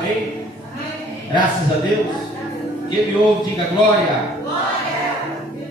Amém? Graças a Deus. Quem me ouve, diga glória.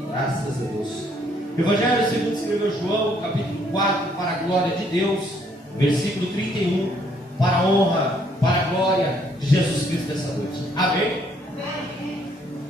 Graças a Deus. Evangelho segundo escreveu João, capítulo 4, para a glória de Deus, versículo 31, para a honra, para a glória de Jesus Cristo essa noite. Amém?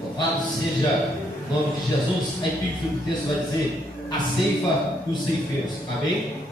Louvado seja o nome de Jesus. Aí o texto vai dizer: a ceifa e os ceifeiros. Amém?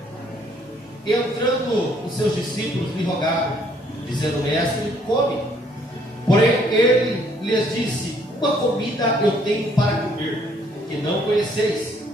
Entrando os seus discípulos lhe rogaram, dizendo: Mestre, come. Porém ele lhes disse: uma comida eu tenho para comer, que não conheceis.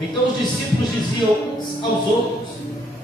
Então os discípulos diziam uns aos outros: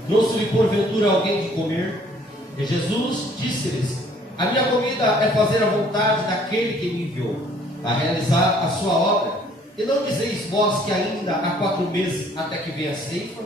trouxe-lhe porventura alguém de comer? E Jesus disse-lhes: a minha comida é fazer a vontade daquele que me enviou, a realizar a sua obra. E não dizeis vós que ainda há 4 meses até que venha a ceifa?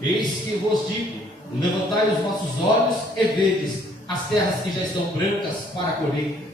Eis que vos digo: levantai os vossos olhos e vedes as terras que já estão brancas para a colheita.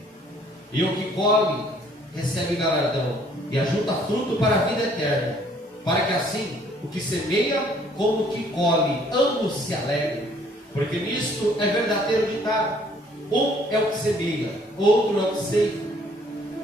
E o que colhe recebe galardão, e ajunta fruto para a vida eterna, para que assim o que semeia como o que colhe ambos se alegrem. Porque nisto é verdadeiro ditado: um é o que semeia, outro é o que ceifa.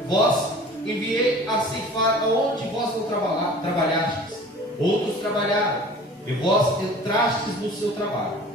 Vós enviei a ceifar aonde vós não trabalhastes, outros trabalharam, e vós entrastes no seu trabalho.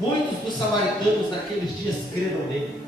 Muitos dos samaritanos naqueles dias creram nele,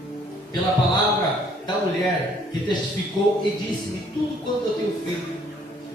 pela palavra da mulher que testificou e disse-lhe tudo quanto eu tenho feito.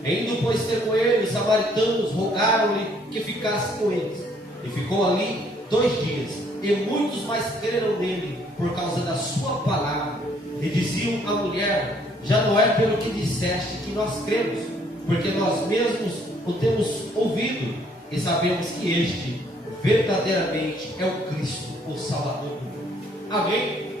Indo, pois, ter com ele, os samaritanos rogaram-lhe que ficasse com eles. E ficou ali 2 dias, e muitos mais creram nele por causa da sua palavra. E diziam à mulher: já não é pelo que disseste que nós cremos, porque nós mesmos o temos ouvido, e sabemos que este verdadeiramente é o Cristo, o Salvador do mundo. Amém?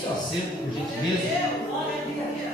Seu assento, por gentileza,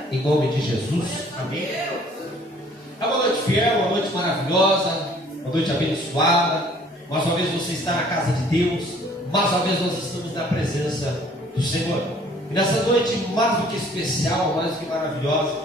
em nome de Jesus. Amém? É uma noite fiel, uma noite maravilhosa, uma noite abençoada. Mais uma vez você está na casa de Deus, mais uma vez nós estamos na presença do Senhor. E nessa noite mais do que especial, mais do que maravilhosa,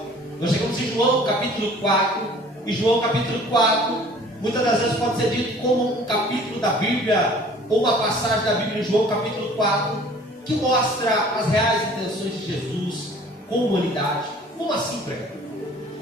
nós chegamos em João capítulo 4. E João capítulo 4 muitas das vezes pode ser dito como um capítulo da Bíblia, ou uma passagem da Bíblia em João capítulo 4, que mostra as reais intenções de Jesus com a humanidade. Como assim, pregador?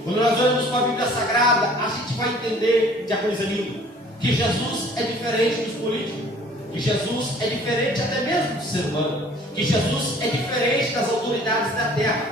Quando nós olhamos para a Bíblia Sagrada, a gente vai entender, diaconisa linda, que Jesus é diferente dos políticos, que Jesus é diferente até mesmo do ser humano, que Jesus é diferente das autoridades da terra,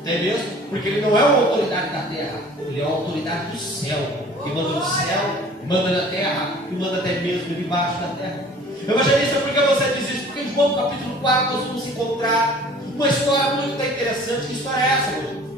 até mesmo porque ele não é uma autoridade da terra, ele é uma autoridade do céu, que manda no céu, manda na terra e manda até mesmo debaixo da terra. Evangelista, por que você diz isso? Porque em João capítulo 4 nós vamos encontrar uma história muito interessante. Que história é essa, meu irmão?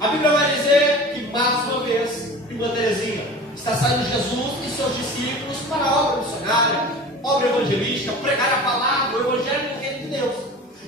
A Bíblia vai dizer que mais uma vez, irmã Terezinha, está saindo Jesus e seus discípulos para a obra missionária, obra evangelística, pregar a palavra, o evangelho do reino de Deus.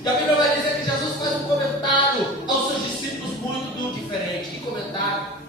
E a Bíblia vai dizer que Jesus faz um comentário aos seus discípulos muito diferente. Que comentário?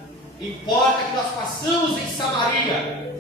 Importa que nós passamos em Samaria.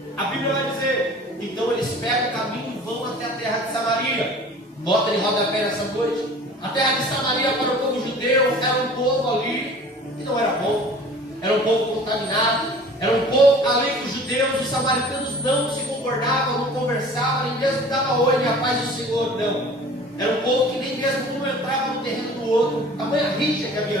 A Bíblia vai dizer: então eles pegam o caminho e vão até a terra de Samaria. Nota de rodapé nessa noite: a terra de Samaria para o povo judeu era um povo ali que não era bom, era um povo contaminado, era um povo ali que os judeus, os samaritanos não se concordavam, não conversavam, nem mesmo davam oi e a paz do Senhor, não. Era um povo que nem mesmo um entrava no terreno do outro, a manha rixa que havia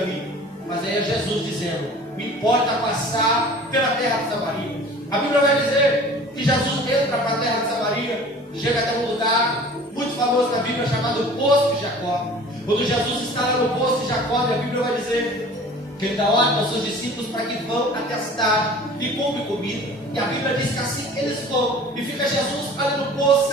ali. Mas aí é Jesus dizendo: me importa passar pela terra de Samaria. A Bíblia vai dizer que Jesus entra para a terra de Samaria, chega até um lugar muito famoso na Bíblia chamado Poço de Jacó. Quando Jesus está lá no Poço de Jacó, a Bíblia vai dizer que ele dá ordem aos seus discípulos para que vão até a cidade e comprem comida. E a Bíblia diz que assim eles vão, e fica Jesus ali no poço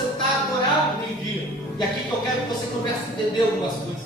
sentado, orando no meio-dia. E aqui que eu quero que você comece a entender algumas coisas.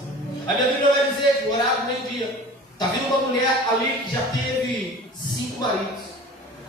A minha Bíblia vai dizer que no horário do meio-dia está vindo uma mulher ali que já teve 5 maridos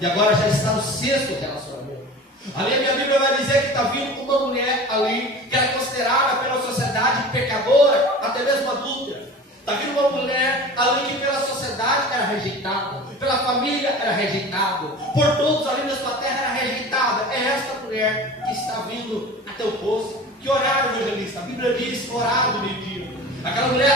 e agora já está no 6º relacionamento. Ali a minha Bíblia vai dizer que está vindo uma mulher ali que era considerada pela sociedade pecadora, até mesmo adúltera. Está vindo uma mulher ali que pela sociedade era rejeitada, pela família era rejeitada, por todos ali na sua terra era rejeitada. É esta mulher que está vindo até o poço. Que horário, evangelista? A Bíblia diz horário do meio-dia. Aquela mulher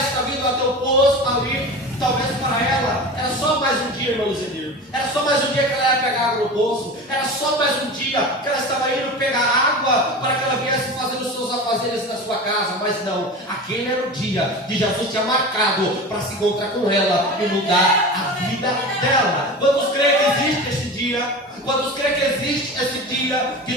está vindo até o poço ali, talvez para ela era só mais um dia, irmão Luzenir. Era só mais um dia que ela ia pegar água no bolso. Era só mais um dia que ela estava indo pegar água para que ela viesse fazer os seus afazeres na sua casa. Mas não, aquele era o dia que Jesus tinha marcado para se encontrar com ela e mudar a vida dela. Quantos creem que existe esse dia? Quantos creem que existe esse dia que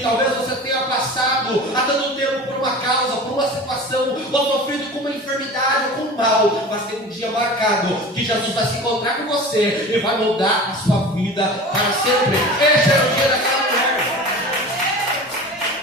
talvez você tenha passado há tanto tempo por uma causa, por uma situação, ou sofrido com uma enfermidade ou com um mal, mas tem um dia marcado que Jesus vai se encontrar com você e vai mudar a sua vida para sempre. Este era o dia daquela mulher.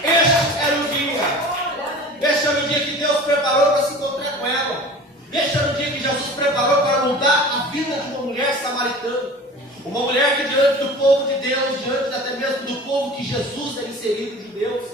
Este era o dia. Este era o dia que Deus preparou para se encontrar com ela. Este era o dia que Jesus preparou para mudar a vida de uma mulher samaritana. Uma mulher que diante do povo de Deus, diante até mesmo do povo que Jesus era inserido de Deus,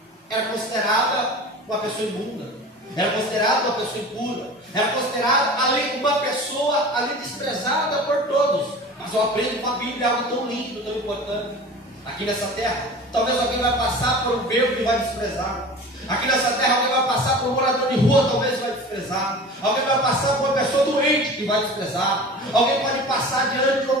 era considerada uma pessoa imunda, era considerada uma pessoa impura, era considerada uma pessoa ali desprezada por todos. Mas eu aprendo com a Bíblia algo tão lindo, tão importante. Aqui nessa terra, talvez alguém vai passar por um bêbado e vai desprezar. Aqui nessa terra alguém vai passar por um morador de rua, talvez vai desprezar. Alguém vai passar por uma pessoa doente e vai desprezar. Alguém pode passar diante de uma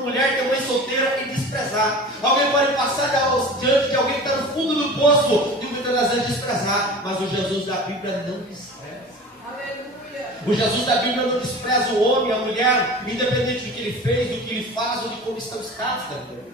mulher que é mãe solteira e desprezar. Alguém pode passar diante de alguém que está no fundo do poço e muitas das vezes desprezar. Mas o Jesus da Bíblia não despreza. Aleluia. O Jesus da Bíblia não despreza o homem, a mulher, independente do que ele fez, do que ele faz ou de como estão os casos também.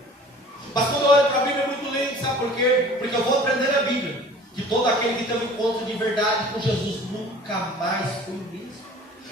Mas quando eu olho para a Bíblia é muito lindo, sabe por quê? Porque eu vou aprender a Bíblia que todo aquele que tem um encontro de verdade com Jesus nunca mais foi o mesmo.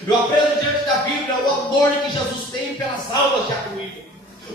Eu aprendo diante da Bíblia o amor que Jesus tem pelas almas já comigo.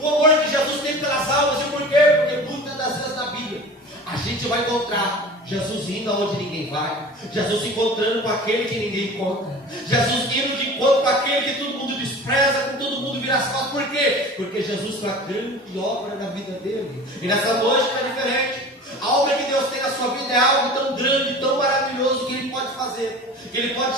O amor que Jesus tem pelas almas. E por quê? Porque muitas das vezes na Bíblia a gente vai encontrar Jesus indo aonde ninguém vai, Jesus se encontrando com aquele que ninguém encontra, Jesus indo de encontro com aquele que todo mundo despreza, com todo mundo vira as costas. Por quê? Porque Jesus foi a grande obra na vida dele. E nessa noite não é diferente. A obra que Deus tem na sua vida é algo tão grande, tão maravilhoso que Ele pode fazer. Que Ele pode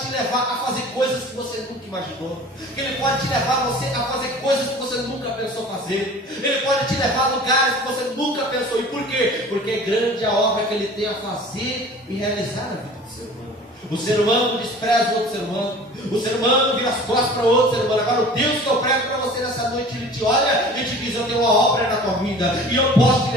te levar a fazer coisas que você nunca imaginou. Que Ele pode te levar a fazer coisas que você nunca pensou fazer. Ele pode te levar a lugares que você nunca pensou. E por quê? Porque é grande a obra que Ele tem a fazer e realizar na vida do ser humano. O ser humano despreza o outro ser humano. O ser humano vira as costas para o outro ser humano. Agora o Deus que eu prego para você nessa noite, Ele te olha e te diz: eu tenho uma obra na tua vida e eu posso te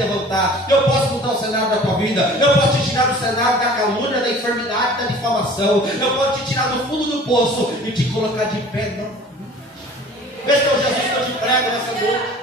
levantar, eu posso mudar o cenário da tua vida, eu posso te tirar do cenário da calúnia, da enfermidade, da difamação, eu posso te tirar do fundo do poço e te colocar de pé novamente. Esse é o Jesus que eu te prego nessa noite.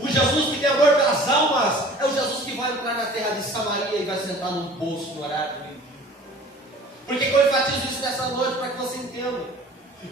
O Jesus que tem amor pelas almas é o Jesus que vai entrar na terra de Samaria e vai sentar num poço no horário do meio-dia. Por que eu enfatizo isso nessa noite? Para que você entenda.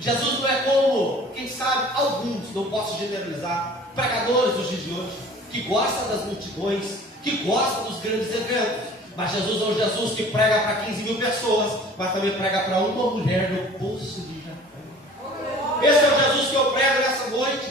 Jesus não é como, quem sabe, alguns, não posso generalizar, pregadores dos dias de hoje, que gostam das multidões, que gostam dos grandes eventos. Mas Jesus é o Jesus que prega para 15 mil pessoas, mas também prega para uma mulher no poço de Jacó. Esse é o Jesus que eu prego nessa noite.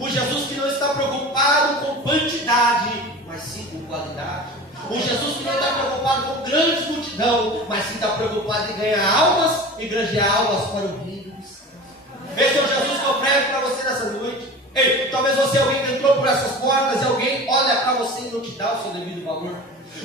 O Jesus que não está preocupado com quantidade, mas sim com qualidade. O Jesus que não está preocupado com grande multidão, mas sim está preocupado em ganhar almas e granjear almas para o reino dos céus. Esse é o Jesus que eu prego para você nessa noite. Ei, talvez você é alguém que entrou por essas portas e alguém olha para você e não te dá o seu devido valor.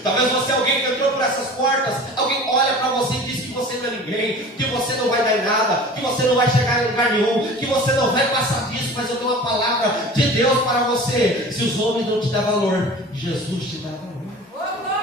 Talvez você é alguém que entrou por essas portas, alguém olha para você e diz que você não é ninguém, que você não vai dar em nada, que você não vai chegar em lugar nenhum, que você não vai passar disso. Mas eu tenho uma palavra de Deus para você: se os homens não te dão valor, Jesus te dá valor.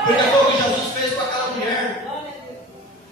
Porque foi o que Jesus fez com aquela mulher.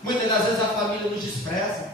Muitas das vezes a família nos despreza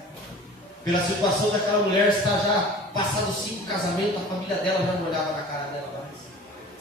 pela situação daquela mulher. Está já passado 5 casamentos, a família dela já não olhava na cara dela mais.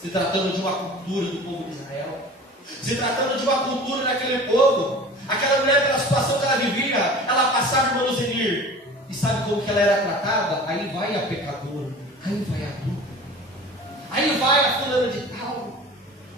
Se tratando de uma cultura do povo de Israel, se tratando de uma cultura daquele povo, aquela mulher, pela situação que ela vivia, ela passava, irmão Zenir, e sabe como que ela era tratada? Aí vai a pecadora, aí vai a adulta, aí vai a fulana de tal.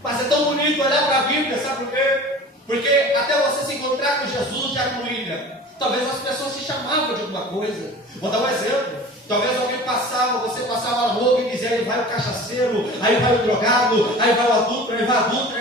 Mas é tão bonito olhar para a Bíblia, sabe por quê? Porque até você se encontrar com Jesus de Arguília, talvez as pessoas te chamavam de alguma coisa. Vou dar um exemplo. Talvez alguém passava, você passava na rua e dizia: aí vai o cachaceiro, aí vai o drogado, aí vai o adulto, aí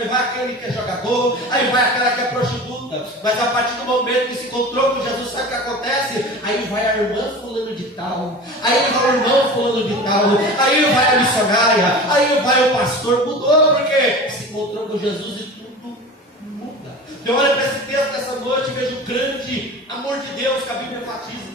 vai aquele que é jogador, aí vai aquela que é prostituta. Mas a partir do momento que se encontrou com Jesus, sabe o que acontece? Aí vai a irmã fulano de tal, aí vai o irmão fulano de tal, aí vai a missionária, aí vai o pastor. Mudou porque se encontrou com Jesus e tudo muda. Eu olho para esse texto nessa noite e vejo o grande amor de Deus que a Bíblia enfatiza.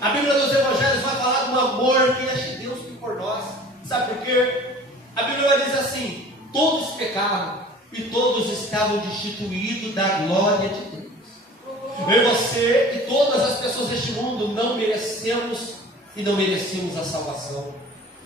A Bíblia dos Evangelhos vai falar do amor que é de Deus que por nós. Sabe por quê? A Bíblia vai dizer assim: todos pecaram e todos estavam destituídos da glória de Deus. Eu e você e todas as pessoas deste mundo não merecemos e não merecíamos a salvação.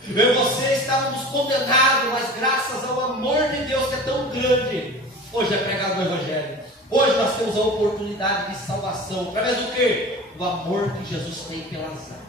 Eu e você estávamos condenados, mas graças ao amor de Deus que é tão grande, hoje é pregado o Evangelho. Hoje nós temos a oportunidade de salvação. Através do quê? Do amor que Jesus tem pelas almas.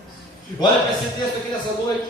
Olha para esse texto aqui nessa noite.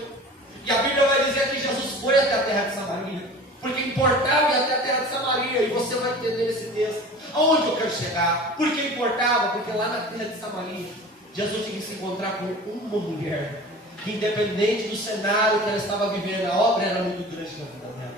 E a Bíblia vai dizer que Jesus foi até a terra de Samaria, porque importava ir até a terra de Samaria. E você vai entender esse texto. Aonde eu quero chegar? Por que importava? Porque lá na terra de Samaria, Jesus tinha que se encontrar com uma mulher que, independente do cenário que ela estava vivendo, a obra era muito grande na vida dela.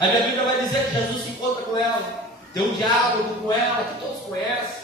A minha Bíblia vai dizer que Jesus se encontra com ela, tem um diálogo com ela que todos conhecem.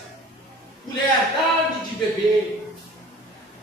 Mulher, dá-me de beber.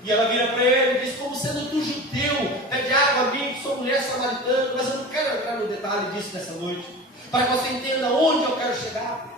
E ela vira para ele e diz: como sendo tu judeu, pede água a mim, que sou mulher samaritana. Mas eu não quero entrar no detalhe disso nessa noite, para que você entenda onde eu quero chegar.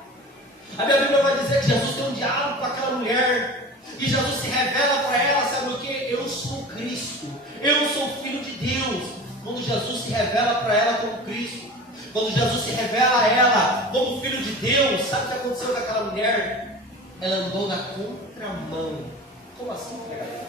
A minha Bíblia vai dizer que Jesus tem um diálogo com aquela mulher, e Jesus se revela para ela, sabe o que? Eu sou Cristo, eu sou Filho de Deus. Quando Jesus se revela para ela como Cristo, quando Jesus se revela a ela como Filho de Deus, sabe o que aconteceu com aquela mulher? Ela andou na contramão. Como assim, pregador?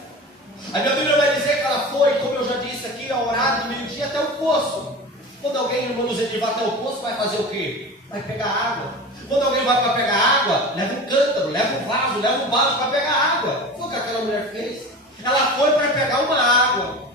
A minha Bíblia vai dizer que ela foi, como eu já disse aqui, a orar do meio-dia até o poço. Quando alguém, irmãos, ele vai até o poço, vai fazer o quê? Vai pegar água. Quando alguém vai para pegar água, leva um cântaro, leva um vaso, leva um balde para pegar água. Foi o que aquela mulher fez. Ela foi para pegar uma água.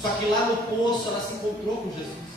Só que lá no poço ela se encontrou com Jesus.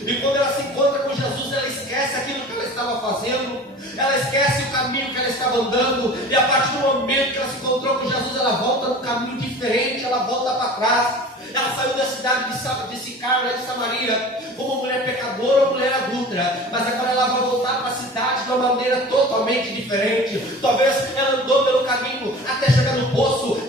E quando ela se encontra com Jesus, ela esquece aquilo que ela estava fazendo, ela esquece o caminho que ela estava andando, e a partir do momento que ela se encontrou com Jesus, ela volta num caminho diferente, ela volta para trás. Ela saiu da cidade de Sicar, de Samaria, como mulher pecadora ou mulher adúltera, mas agora ela vai voltar para a cidade de uma maneira totalmente diferente. Talvez ela andou pelo caminho até chegar no poço,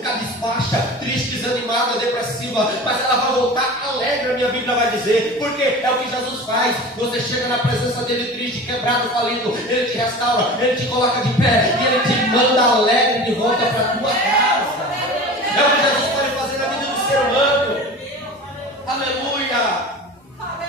cabisbaixa, triste, desanimada, depressiva, mas ela vai voltar alegre, a minha Bíblia vai dizer, porque é o que Jesus faz. Você chega na presença dele triste, quebrado, falido, ele te restaura, ele te coloca de pé, e ele te manda alegre de volta para a tua casa. É o que Jesus pode fazer na vida do ser humano. Aleluia!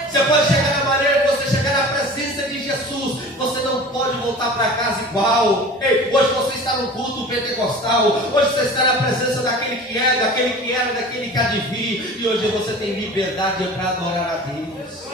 Você pode chegar na maneira que você chegar na presença de Jesus. Você não pode voltar para casa igual. Ei, hoje você está no culto pentecostal. Hoje você está na presença daquele que é, daquele que era, daquele que há de vir. E hoje você tem liberdade para adorar a Deus.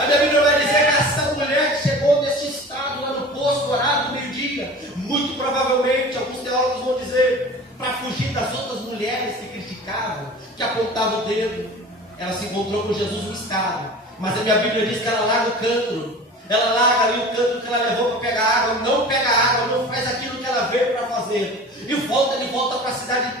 A minha Bíblia vai dizer que essa mulher que chegou nesse estado lá no poço, horário do meio-dia, muito provavelmente, alguns teólogos vão dizer, para fugir das outras mulheres que criticavam, que apontavam o dedo. Ela se encontrou com Jesus no estado, mas a minha Bíblia diz que ela larga o cântaro. Ela larga ali o cântaro que ela levou para pegar água, não pega água, não faz aquilo que ela veio para fazer, e volta para a cidade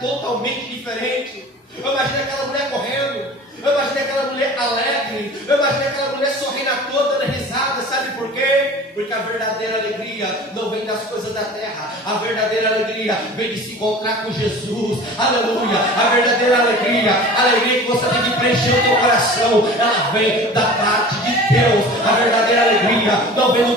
totalmente diferente. Eu imaginei aquela mulher correndo, eu imaginei aquela mulher alegre, eu imaginei aquela mulher sorrindo à toa, dando risada. Sabe por quê? Porque a verdadeira alegria não vem das coisas da terra. A verdadeira alegria vem de se encontrar com Jesus. Aleluia! A verdadeira alegria, a alegria que você tem que preencher o teu coração, ela vem da parte de Deus. A verdadeira alegria não vem do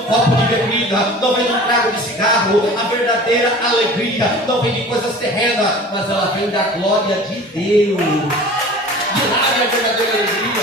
copo de bebida, não vem do trago de cigarro. A verdadeira alegria não vem de coisas terrenas, mas ela vem da glória de Deus. De lá vem a verdadeira alegria.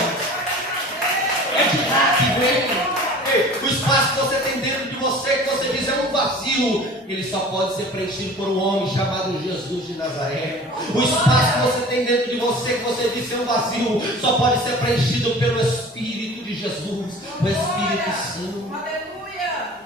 É de lá que vem. Ei, o espaço que você tem dentro de você, que você diz é um vazio, ele só pode ser preenchido por um homem chamado Jesus de Nazaré. O espaço que você tem dentro de você, que você diz é um vazio, só pode ser preenchido pelo Espírito de Jesus, o Espírito Santo. Aleluia!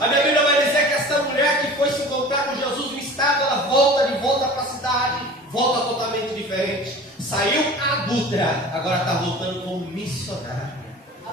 A minha Bíblia vai dizer que essa mulher que foi se encontrar com Jesus no estado, ela volta de volta para a cidade, volta totalmente diferente. Saiu adúltera, agora está voltando como missionária.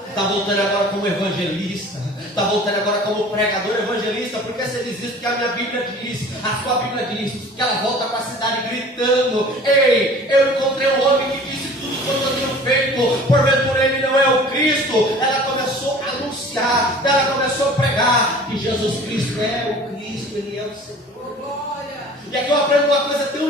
Está voltando agora como evangelista. Está voltando agora como pregador evangelista. Por que você diz isso? Porque a minha Bíblia diz, a sua Bíblia diz, que ela volta para a cidade gritando: ei, eu encontrei um homem que disse tudo quanto eu tenho feito, porventura ele não é o Cristo. Ela começou a anunciar, ela começou a pregar que Jesus Cristo é o Cristo, ele é o Senhor. E aqui eu aprendo uma coisa tão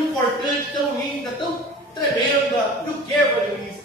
importante, tão linda, tão tremenda. E o que, evangelista?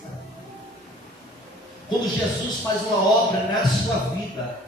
Quando Jesus faz uma obra na sua vida,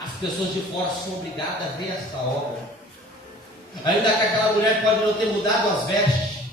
as pessoas de fora são obrigadas a ver essa obra. Ainda que aquela mulher pode não ter mudado as vestes,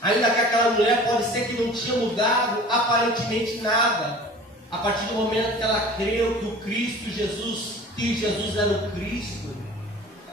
Ainda que aquela mulher pode ser que não tinha mudado aparentemente nada. A partir do momento que ela creu que o Cristo Jesus, que Jesus era o Cristo,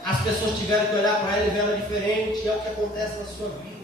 as pessoas tiveram que olhar para ela e ver ela diferente. É o que acontece na sua vida.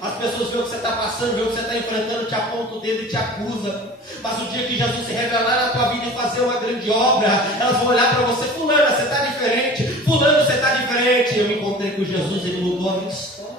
As pessoas veem o que você está passando, veem o que você está enfrentando, te apontam o dedo e te acusa. Mas o dia que Jesus se revelar na tua vida e fazer uma grande obra, elas vão olhar para você: fulana, você está diferente, fulano, você está diferente. Eu me encontrei com Jesus, ele mudou a minha história.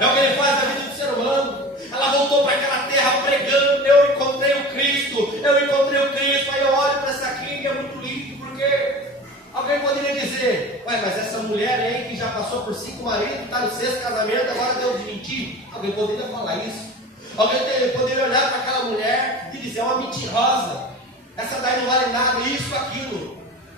É o que ele faz na vida do ser humano. Ela voltou para aquela terra pregando: eu encontrei o Cristo, eu encontrei o Cristo. Aí eu olho para essa aqui e é muito lindo, porque alguém poderia dizer: ué, mas essa mulher aí que já passou por 5 maridos, está no 6º casamento, agora deu de mentir. Alguém poderia falar isso. Alguém poderia olhar para aquela mulher e dizer: é uma mentirosa, essa daí não vale nada, isso, aquilo.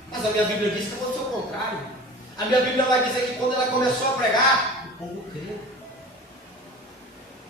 Mas a minha Bíblia diz que aconteceu o contrário. A minha Bíblia vai dizer que quando ela começou a pregar, o povo creu.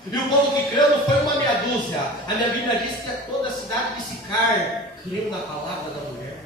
E o povo que creu não foi uma meia dúzia. A minha Bíblia diz que toda a cidade de Sicar creu na palavra da mulher.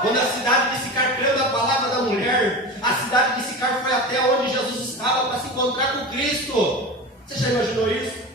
Quando a cidade de Sicar creu na palavra da mulher, a cidade de Sicar foi até onde Jesus estava para se encontrar com Cristo. Você já imaginou isso?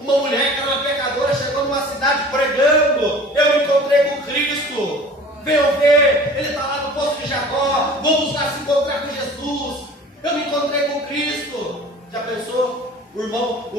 Uma mulher que era uma pecadora chegou numa cidade pregando: eu me encontrei com Cristo, venham ver, ele está lá no poço de Jacó, vamos lá se encontrar com Jesus, eu me encontrei com Cristo. Já pensou? O irmão,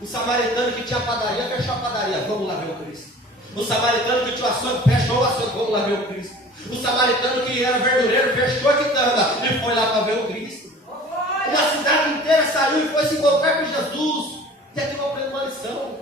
o samaritano que tinha padaria, fechou a padaria, vamos lá ver o Cristo. O samaritano que tinha o açougue, fechou o açougue, vamos lá ver o Cristo. O samaritano que era verdureiro, fechou a quitanda e foi lá para ver o Cristo. Uma cidade inteira saiu e foi se encontrar com Jesus. E aqui eu aprendo uma lição.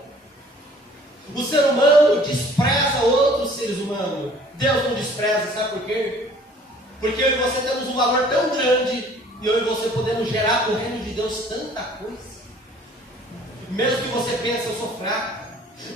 O ser humano despreza outros seres humanos. Deus não despreza, sabe por quê? Porque eu e você temos um valor tão grande, e eu e você podemos gerar para o reino de Deus tanta coisa. Mesmo que você pense: eu sou fraco.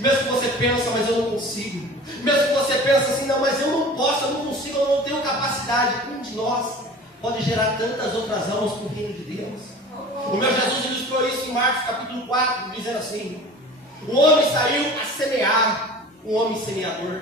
Mesmo que você pense: mas eu não consigo. Mesmo que você pense assim: não, mas eu não posso, eu não consigo, eu não tenho capacidade. Um de nós pode gerar tantas outras almas para o reino de Deus. O meu Jesus ilustrou isso em Marcos capítulo 4, dizendo assim: um homem saiu a semear, um homem semeador.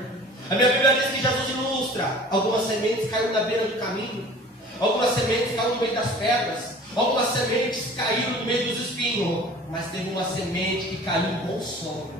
A minha Bíblia diz que Jesus ilustra: algumas sementes caíram na beira do caminho, algumas sementes caíram no meio das pedras, algumas sementes caíram no meio dos espinhos, mas teve uma semente que caiu em bom solo.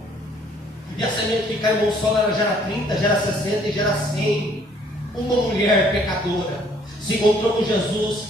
E a semente que cai em bom solo, ela gera 30, gera 60 e gera 100. Uma mulher pecadora se encontrou com Jesus.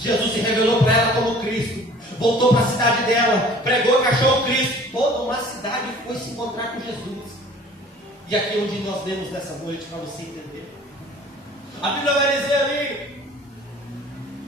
Jesus se revelou para ela como Cristo. Voltou para a cidade dela, pregou e achou o Cristo. Toda uma cidade foi se encontrar com Jesus. E aqui é onde nós demos nessa noite, para você entender. A Bíblia vai dizer ali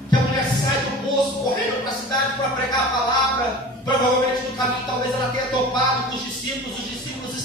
que a mulher sai do poço, correndo para a cidade para pregar a palavra. Provavelmente no caminho talvez ela tenha topado com os discípulos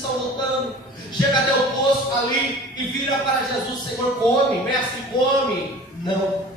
estão voltando. Chega até o poço ali e vira para Jesus: Senhor, come, mestre, come. Não.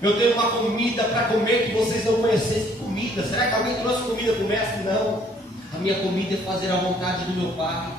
Eu tenho uma comida para comer que vocês não conhecem. Que comida? Será que alguém trouxe comida para o mestre? Não. A minha comida é fazer a vontade do meu Pai.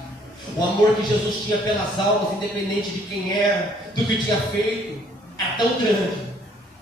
O amor que Jesus tinha pelas almas, independente de quem era, do que tinha feito, é tão grande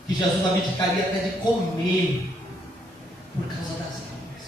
que Jesus abdicaria até de comer por causa das almas.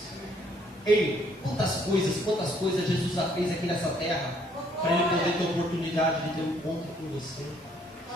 Ei, quantas coisas Jesus já fez aqui nessa terra para ele poder ter oportunidade de ter um encontro com você.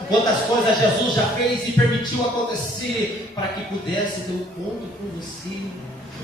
Quantas coisas Jesus já fez e permitiu acontecer para que pudesse ter um encontro com você.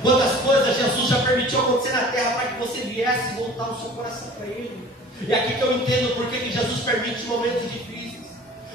Quantas coisas Jesus já permitiu acontecer na terra para que você viesse voltar o seu coração para Ele. E aqui que eu entendo porque que Jesus permite momentos difíceis.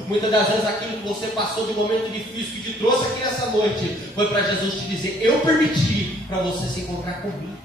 Muitas das vezes aquilo que você passou de momento difícil que te trouxe aqui nessa noite foi para Jesus te dizer: eu permiti para você se encontrar comigo.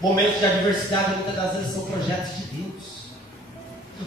Momentos de adversidade muitas das vezes são projetos de Deus.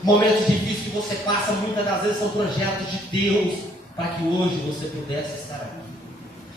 Momentos difíceis que você passa muitas das vezes são projetos de Deus para que hoje você pudesse estar aqui,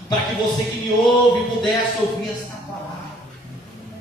para que você que me ouve pudesse ouvir esta palavra.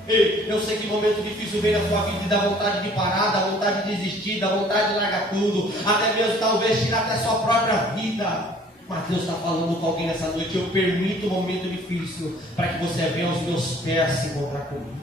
Ei, eu sei que momento difícil vem na sua vida e dá vontade de parar, dá vontade de desistir, dá vontade de largar tudo, até mesmo talvez tirar até sua própria vida. Mas Deus está falando com alguém nessa noite: eu permito um momento difícil para que você venha aos meus pés se encontrar comigo.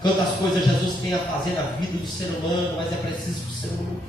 Quantas coisas Jesus tem a fazer na vida do ser humano, mas é preciso que o ser humano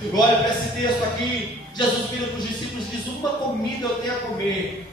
queira. Olha para esse texto aqui. Jesus vira para os discípulos e diz: uma comida eu tenho a comer,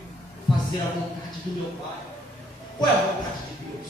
fazer a vontade do meu Pai. Qual é a vontade de Deus?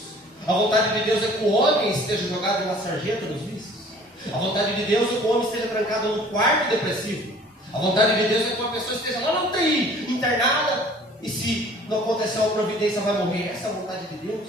A vontade de Deus é que o homem esteja jogado em uma sarjeta nos vícios. A vontade de Deus é que o homem esteja trancado no quarto depressivo. A vontade de Deus é que uma pessoa esteja lá na UTI, internada, e se não acontecer uma providência vai morrer. Essa é a vontade de Deus.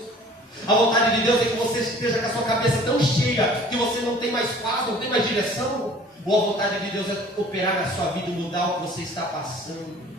A vontade de Deus é que você esteja com a sua cabeça tão cheia que você não tem mais paz, não tem mais direção. Ou a vontade de Deus é operar na sua vida e mudar o que você está passando.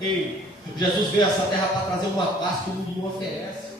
Ei, Jesus veio a essa terra para trazer uma paz que o mundo não oferece.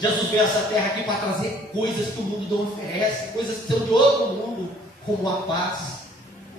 Jesus veio a essa terra aqui para trazer coisas que o mundo não oferece, coisas que são de outro mundo, como a paz.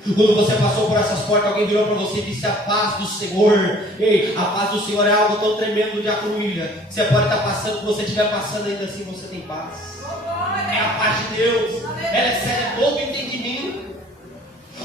Quando você passou por essas portas, alguém virou para você e disse: a paz do Senhor. Ei, a paz do Senhor é algo tão tremendo de acromilha. Você pode estar passando, se você estiver passando, ainda assim você tem paz. É a paz de Deus. Ela excede todo entendimento.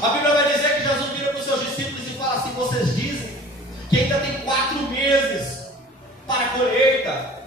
A Bíblia vai dizer que Jesus vira para os seus discípulos e fala assim: vocês dizem que ainda tem 4 meses para a colheita,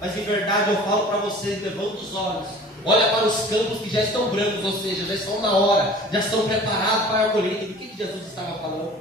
mas em verdade eu falo para vocês, levanta os olhos, olha para os campos que já estão brancos, ou seja, já estão na hora, já estão preparados para a colheita. Do que Jesus estava falando?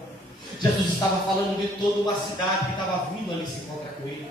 Jesus estava falando de toda uma cidade que estava vindo ali se encontrar com ele.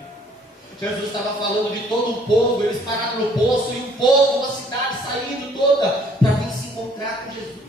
Jesus estava falando de todo um povo, eles pararam no poço, e um povo, uma cidade saindo toda para vir se encontrar com Jesus.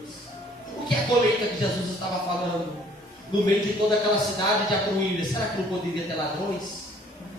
O que é a colheita que Jesus estava falando? No meio de toda aquela cidade de Acroília, será que não poderia ter ladrões?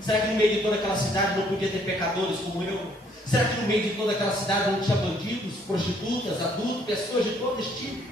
Será que no meio de toda aquela cidade não podia ter pecadores como eu? Será que no meio de toda aquela cidade não tinha bandidos, prostitutas, adultos, pessoas de todo esse tipo?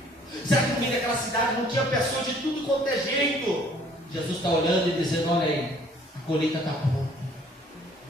Será que no meio daquela cidade não tinha pessoas de tudo quanto é jeito? Jesus está olhando e dizendo: olha aí, a colheita está pronta.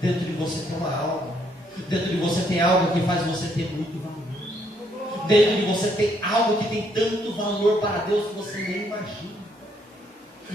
Dentro de você tem uma alma. Dentro de você tem algo que faz você ter muito valor. Dentro de você tem algo que tem tanto valor para Deus que você nem imagina.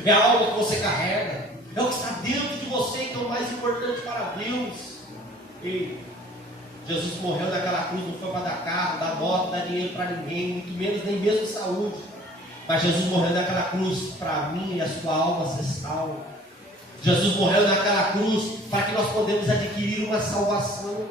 É algo que você carrega. É o que está dentro de você que é o mais importante para Deus. E Jesus morreu naquela cruz, não foi para dar carro, dar moto, dar dinheiro para ninguém, muito menos nem mesmo saúde. Mas Jesus morreu naquela cruz para mim e a sua alma ser salva. Jesus morreu naquela cruz para que nós podemos adquirir uma salvação.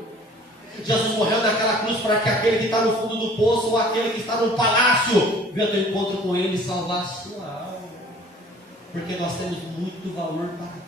Jesus morreu naquela cruz para que aquele que está no fundo do poço ou aquele que está no palácio venha ter encontro com ele e salvar a sua alma. Porque nós temos muito valor para Deus.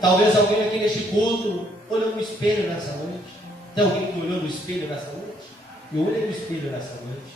Talvez alguém aqui neste culto olhou no espelho nessa noite. Tem alguém que olhou no espelho nessa noite? Eu olhei no espelho nessa noite.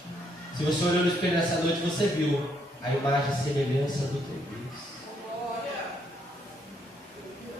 Se você olhou no espelho nessa noite, você viu a imagem e semelhança do teu Deus.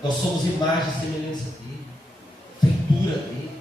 Nós somos imagem e semelhança dele, feitura dele.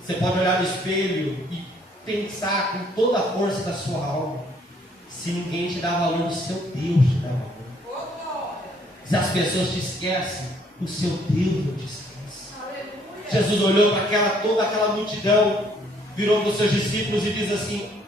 Você pode olhar no espelho e pensar com toda a força da sua alma: se ninguém te dá valor, o seu Deus te dá valor. Se as pessoas te esquecem, o seu Deus não te esquece. Jesus olhou para toda aquela multidão, virou para os seus discípulos e diz assim: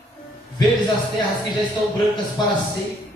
vedes as terras que já estão brancas para sempre.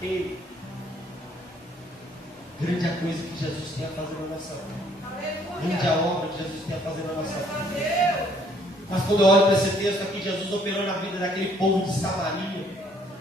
Ei, grande a coisa que Jesus tem a fazer na nossa vida. Grande a obra que Jesus tem a fazer na nossa vida. Mas quando eu olho para esse texto aqui, Jesus operou na vida daquele povo de Samaria,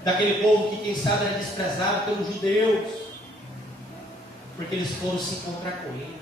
daquele povo que quem sabe era desprezado pelos judeus, porque eles foram se encontrar com ele.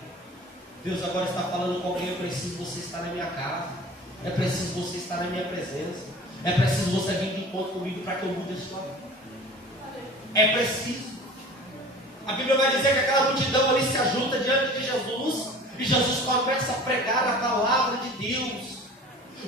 Deus agora está falando com alguém: eu preciso você estar na minha casa, é preciso você estar na minha presença, é preciso você vir de encontro comigo para que eu mude a sua vida. É preciso. A Bíblia vai dizer que aquela multidão ali se ajunta diante de Jesus, e Jesus começa a pregar a palavra de Deus.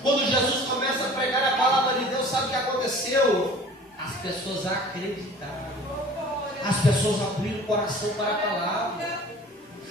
Quando Jesus começa a pregar a palavra de Deus, sabe o que aconteceu? As pessoas acreditaram. As pessoas abriram o coração para a palavra.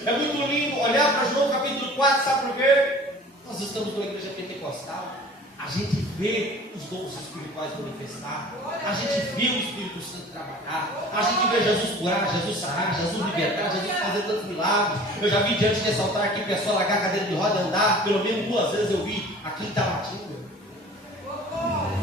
É muito lindo olhar para João capítulo 4, sabe por quê? Nós estamos numa igreja pentecostal. A gente vê os dons espirituais manifestar. A gente vê o Espírito Santo trabalhar. A gente vê Jesus curar, Jesus sarar, Jesus libertar, Jesus fazer tantos milagres. Eu já vi diante desse altar aqui pessoa largar a cadeira de roda e andar. Pelo menos 2 vezes eu vi aqui em Tabatinga.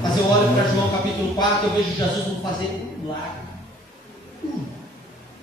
Mas eu olho para João capítulo 4 e eu vejo Jesus não fazer um milagre.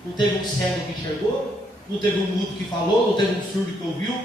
Não teve um cego que enxergou, não teve um mudo que falou, não teve um surdo que ouviu,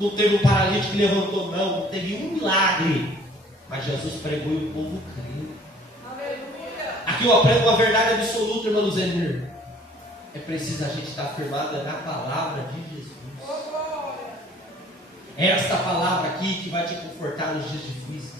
não teve um paralítico que levantou, não teve um milagre. Mas Jesus pregou e o povo creu. Aqui eu aprendo uma verdade absoluta, irmão Zenir. É preciso a gente estar firmado na palavra de Jesus. É esta palavra aqui que vai te confortar nos dias difíceis.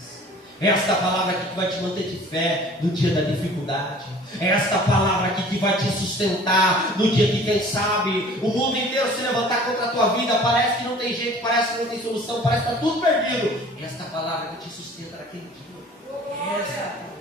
É esta palavra aqui que vai te manter de fé no dia da dificuldade. É esta palavra aqui que vai te sustentar no dia que, quem sabe, o mundo inteiro se levantar contra a tua vida. Parece que não tem jeito, parece que não tem solução, parece que está tudo perdido. É esta palavra que te sustenta naquele dia. É esta palavra.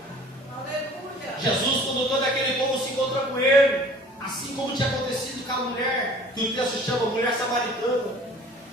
Jesus, quando todo aquele povo se encontrou com ele, assim como tinha acontecido com a mulher, que o texto chama mulher samaritana,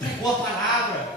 pregou a palavra,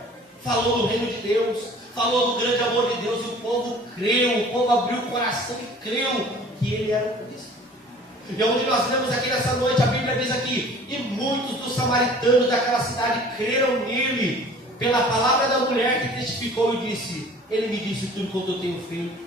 falou do reino de Deus, falou do grande amor de Deus, e o povo creu, o povo abriu o coração e creu que ele era o Cristo. E onde nós lemos aqui nessa noite, a Bíblia diz aqui, e muitos dos samaritanos daquela cidade creram nele, pela palavra da mulher que testificou e disse, ele me disse tudo quanto eu tenho feito.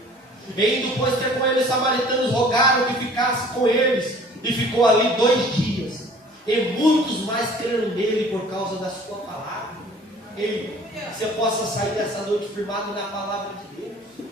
E indo, pois, ter com eles, os samaritanos rogaram que ficasse com eles, e ficou ali 2 dias, e muitos mais creram nele por causa da sua palavra. Ei, você possa sair dessa noite firmado na palavra de Deus,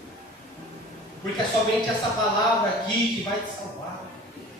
porque é somente essa palavra aqui que vai te salvar,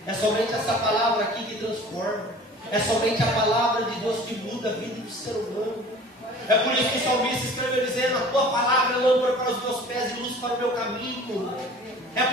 é somente essa palavra aqui que transforma, é somente a palavra de Deus que muda a vida do ser humano. É por isso que o salmista escreveu dizendo, a tua palavra é lâmpada para os meus pés e luz para o meu caminho. É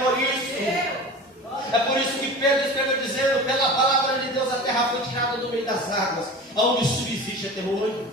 por isso que Pedro escreveu dizendo, pela palavra de Deus a terra foi tirada do meio das águas, onde subsiste até hoje.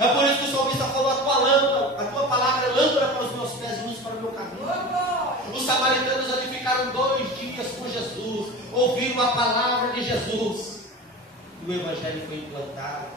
É por isso que o salmista falou, a tua palavra é lâmpada para os meus pés e luz para o meu caminho. Os samaritanos ali ficaram 2 dias com Jesus, ouviram a palavra de Jesus, e o evangelho foi implantado.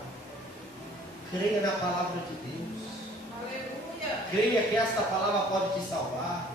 Creia na palavra de Deus. Aleluia. Creia que esta palavra pode te salvar.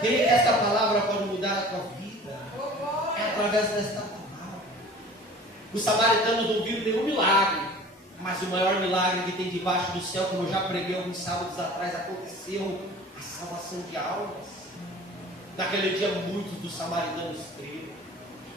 Creia que esta palavra pode mudar a tua vida. É através desta palavra. Os samaritanos não viram nenhum milagre, mas o maior milagre que tem debaixo do céu, como eu já preguei alguns sábados atrás, aconteceu a salvação de almas. Naquele dia muitos dos samaritanos creram.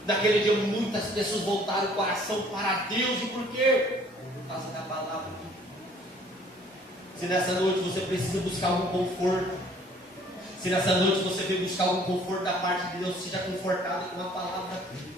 Naquele dia muitas pessoas voltaram o coração para Deus. E por quê? Por causa da palavra de Deus. Se nessa noite você precisa buscar algum conforto, se nessa noite você veio buscar algum conforto da parte de Deus, seja confortado com a palavra dele.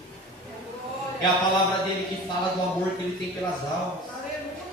É a palavra dele que fala do amor que ele tem pelas almas.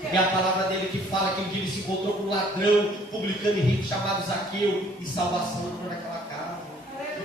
É a palavra dele que fala que um dia ele se encontrou com um ladrão, publicano e rico chamado Zaqueu, e salvação entrou naquela casa.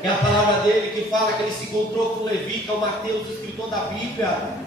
É a palavra dele que fala que ele se encontrou com Levi, que é o Mateus, o escritor da Bíblia,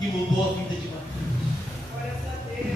e mudou a vida de Mateus.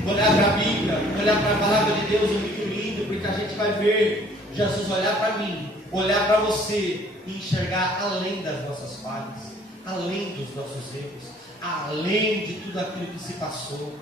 Olhar para a Bíblia, olhar para a palavra de Deus é muito lindo, porque a gente vai ver Jesus olhar para mim, olhar para você e enxergar além das nossas falhas, além dos nossos erros, além de tudo aquilo que se passou.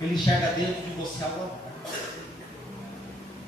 Ele enxerga dentro de você algo amor.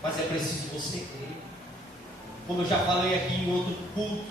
Mas é preciso você crer. Como eu já falei aqui em outro culto,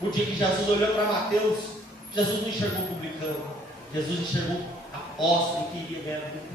o dia que Jesus olhou para Mateus, Jesus não enxergou publicano, Jesus enxergou apóstolo que iria ganhar vida.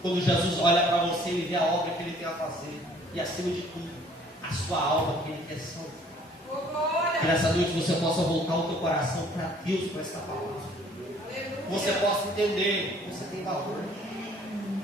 Quando Jesus olha para você, ele vê a obra que ele tem a fazer, e acima de tudo, a sua alma que ele quer salvar. Que nessa noite você possa voltar o teu coração para Deus com essa palavra. Você possa entender que você tem valor.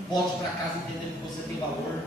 Volte para casa entendendo que você tem valor.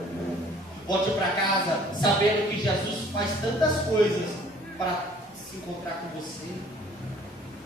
Volte para casa sabendo que Jesus faz tantas coisas para se encontrar com você.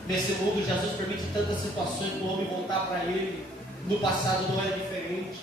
Nesse mundo, Jesus permite tantas situações para o homem voltar para Ele. No passado não era diferente.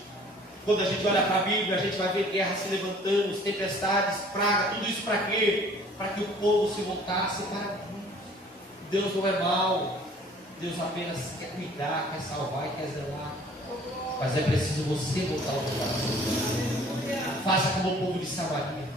Quando a gente olha para a Bíblia, a gente vai ver guerras se levantando, tempestades, pragas, tudo isso para quê? Para que o povo se voltasse para Deus. Deus não é mau. Deus apenas quer cuidar, quer salvar e quer zelar. Mas é preciso você voltar ao teu coração. Faça como o povo de Samaria.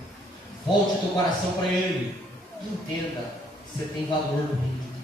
Volte o teu coração para Ele. Entenda que você tem valor no reino de Deus.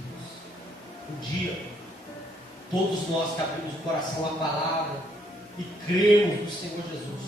Um dia, todos nós que abrimos o coração à palavra e cremos no Senhor Jesus,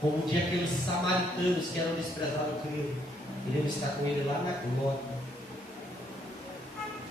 como um dia aqueles samaritanos que eram desprezados creram, iremos estar com Ele lá na glória.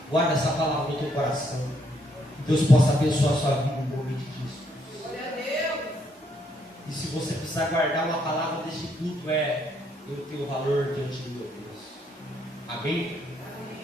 Guarda essa palavra no teu coração. Que Deus possa abençoar a sua vida em nome de Jesus. Glória a Deus. E se você precisar guardar uma palavra deste culto, eu tenho valor diante do meu Deus. Amém?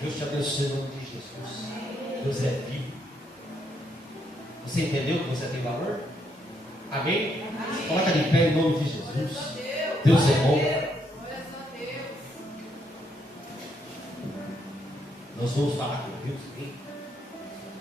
Deus te abençoe em nome de Jesus. Deus é vivo. Você entendeu que você tem valor? Amém? Coloca de pé em nome de Jesus. Deus é bom. Nós vamos falar com Deus. Hein?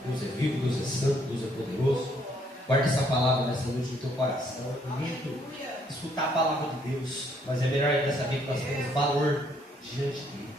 Deus é vivo, Deus é santo, Deus é poderoso. Guarde essa palavra nessa noite no teu coração. É lindo escutar a palavra de Deus, mas é melhor ainda saber que nós temos valor diante dele.